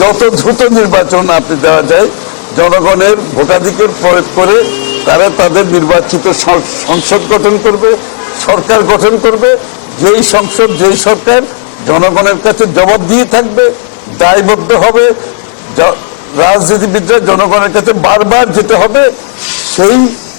যত দ্রুত নির্বাচন আপনি দেওয়া যায়, জনগণের ভোটাধিকার প্রয়োগ করে তারা তাদের নির্বাচিত সংসদ গঠন করবে, সরকার গঠন করবে। যেই সংসদ, যেই সরকার জনগণের কাছে জবাবদিহি থাকবে, দায়বদ্ধ হবে। রাজনীতিবিদরা জনগণের কাছে বারবার যেতে হবে। সেই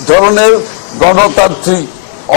ধরনের গণতান্ত্রিক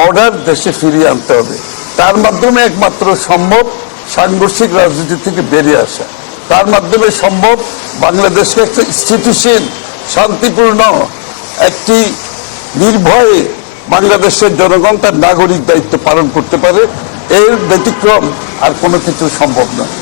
অর্ডার দেশে ফিরিয়ে আনতে হবে। তার মাধ্যমে একমাত্র সম্ভব সাংঘর্ষিক রাজনীতি থেকে বেরিয়ে আসা। তার মাধ্যমে সম্ভব বাংলাদেশকে একটা স্থিতিশীল, শান্তিপূর্ণ, একটি নির্ভয়ে বাংলাদেশের জনগণ তার নাগরিক দায়িত্ব পালন করতে পারে। এর ব্যতিক্রম আর কোনো কিছু সম্ভব নয়।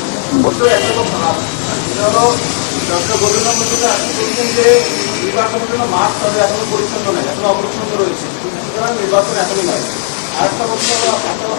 আরেকটা বছর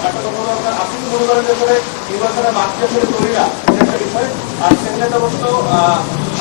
একটা কথা আপনি মনে করেন যে করে নির্বাচনের মাঠকে আসলে তৈরি না, একটা বিষয়। আর সেখানে অবশ্য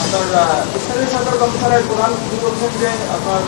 আপনার স্থানীয় সরকার কমিশনের প্রধান তিনি বলছেন যে আপনার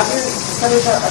আগে স্থানীয় সরকার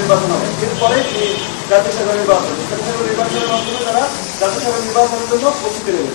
নির্বাচন হবে, এরপরে এই জাতীয় সরকার নির্বাচন, স্থানীয় সরকার নির্বাচনের মাধ্যমে তারা জাতীয় সরকার নির্বাচনের জন্য প্রস্তুতি নেবেন।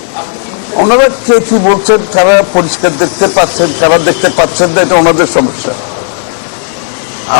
ওনারা কে কি বলছেন তারা পরিষ্কার দেখতে পাচ্ছেন, তারা দেখতে পাচ্ছেন না, এটা ওনাদের সমস্যা।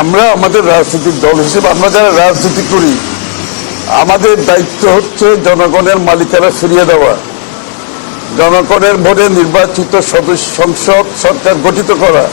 আমরা আমাদের রাজনৈতিক দল হিসেবে আমরা যারা রাজনীতি করি, আমাদের দায়িত্ব হচ্ছে জনগণের মালিকানা ফিরিয়ে দেওয়া, জনগণের ভোটে নির্বাচিত সদস্য সংসদ সরকার গঠিত করা,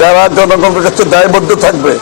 যারা জনগণের কাছে দায়বদ্ধ থাকবে।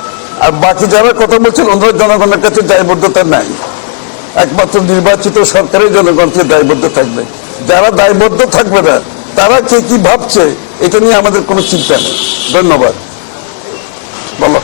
আর বাকি যারা কথা বলছেন ওনারা জনগণের কাছে দায়বদ্ধতা নাই, একমাত্র নির্বাচিত সরকারের জনগণকে দায়বদ্ধ থাকবে। যারা দায়বদ্ধ থাকবে না তারা কে কি ভাবছে এটা নিয়ে আমাদের কোনো চিন্তা নেই। ধন্যবাদ। বলো।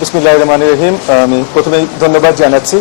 বিসমিল্লাহির রহমানির রহিম। আমি প্রথমেই ধন্যবাদ জানাচ্ছি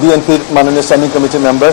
বিএনপির মাননীয় স্ট্যান্ডিং কমিটির মেম্বার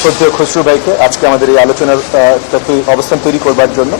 শ্রদ্ধেয় খসরু ভাইকে আজকে আমাদের এই আলোচনার অবস্থান তৈরি করবার জন্য।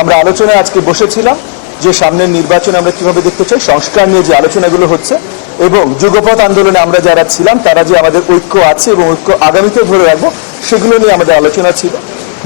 আমরা আলোচনায় আজকে বসেছিলাম যে সামনের নির্বাচন আমরা কিভাবে দেখতে চাই, সংস্কার নিয়ে যে আলোচনাগুলো হচ্ছে এবং যুগপৎ আন্দোলনে আমরা যারা ছিলাম তারা যে আমাদের ঐক্য আছে এবং ঐক্য আগামীতে ধরে রাখবো সেগুলো নিয়ে আমাদের আলোচনা ছিল।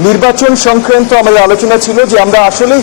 নির্বাচন সংক্রান্ত আমাদের আলোচনা ছিল যে আমরা আসলে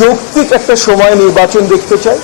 যৌক্তিক একটা সময় নির্বাচন দেখতে চাই।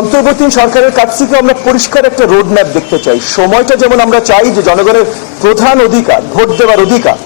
অন্তর্বর্তীকালীন সরকারের কাছ থেকে আমরা পরিষ্কার একটা রোড ম্যাপ দেখতে চাই। সময়টা যেমন আমরা চাই যে জনগণের প্রধান অধিকার ভোট দেওয়ার অধিকার,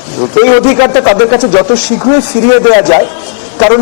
এই অধিকারটা তাদের কাছে যত শীঘ্রই ফিরিয়ে দেওয়া যায়। কারণ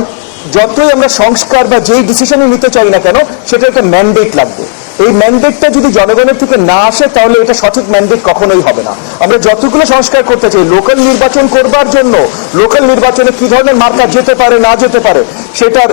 যতই আমরা সংস্কার বা যেই ডিসিশনই নিতে চাই না কেন সেটা একটা ম্যান্ডেট লাগবে। এই ম্যান্ডেটটা যদি জনগণের থেকে না আসে তাহলে এটা সঠিক ম্যান্ডেট কখনোই হবে না। আমরা যতগুলো সংস্কার করতে চাই লোকাল নির্বাচন করবার জন্য, লোকাল নির্বাচনে কি ধরনের মার্কা যেতে পারে না যেতে পারে, সেটার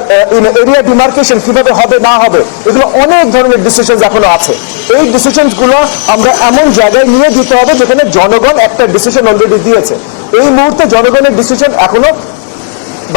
এরিয়া ডিমার্কেশন কিভাবে হবে না হবে, এগুলো অনেক ধরনের ডিসিশন এখনো আছে। এই ডিসিশনগুলো আমরা এমন জায়গায় নিয়ে দিতে হবে যেখানে জনগণ একটা ডিসিশন অলরেডি দিয়েছে। এই মুহূর্তে জনগণের ডিসিশন এখনো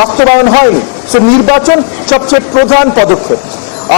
বাস্তবায়ন হয়নি। সো নির্বাচন সবচেয়ে প্রধান পদক্ষেপ।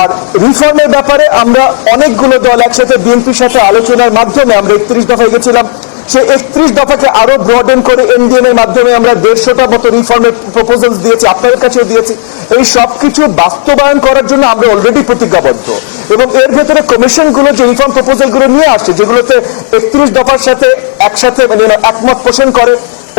আর রিফর্মের ব্যাপারে আমরা অনেকগুলো দল একসাথে বিএনপির সাথে আলোচনার মাধ্যমে আমরা 31 দফায় গেছিলাম। সেই 31 দফাকে আরো ব্রডেন করে এনডিএম এর মাধ্যমে আমরা 150টার মতো রিফর্মের প্রপোজাল দিয়েছি, আপনাদের কাছেও দিয়েছি। এই সবকিছু বাস্তবায়ন করার জন্য আমরা অলরেডি প্রতিজ্ঞাবদ্ধ এবং এর ভেতরে কমিশনগুলো যে রিফর্ম প্রপোজালগুলো নিয়ে আসছে যেগুলোতে 31 দফার সাথে একসাথে একমত পোষণ করে,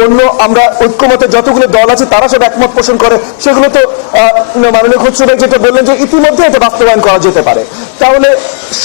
অন্য আমরা ঐক্যমতে যতগুলো দল আছে তারা সব একমত পোষণ করে, সেগুলো তো মাননীয় খসরু ভাই যেটা বললেন যে ইতিমধ্যে এটা বাস্তবায়ন করা যেতে পারে। তাহলে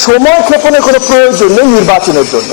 সময় ক্ষেপণের কোনো প্রয়োজন নেই নির্বাচনের জন্য।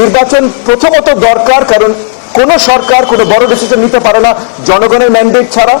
নির্বাচন প্রথমত দরকার, কারণ কোনো সরকার কোনো বড় ডিসিশন নিতে পারে না জনগণের ম্যান্ডেট ছাড়া।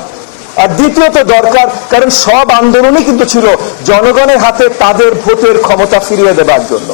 আর দ্বিতীয়ত দরকার কারণ সব আন্দোলনই কিন্তু ছিল জনগণের হাতে তাদের ভোটের ক্ষমতা ফিরিয়ে দেবার জন্য।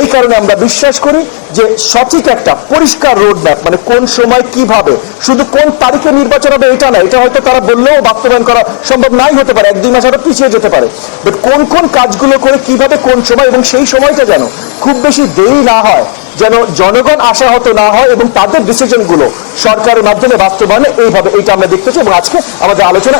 এই কারণে আমরা বিশ্বাস করি যে সঠিক একটা পরিষ্কার রোড ম্যাপ, মানে কোন সময় কিভাবে, শুধু কোন তারিখে নির্বাচন হবে এটা না, এটা হয়তো তারা বললেও বাস্তবায়ন করা সম্ভব নাই হতে পারে, 1-2 মাস আরো পিছিয়ে যেতে পারে। বাট কোন কোন কাজগুলো করে কিভাবে কোন সময় এবং সেই সময়টা যেন খুব বেশি দেরি না হয়, যেন জনগণ আশাহত না হয় এবং তাদের ডিসিশনগুলো সরকারের মাধ্যমে বাস্তবায়নে এইভাবে এইটা আমরা দেখতে চাই। এবং আজকে আমাদের আলোচনা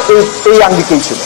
এই আঙ্গিকেই ছিল।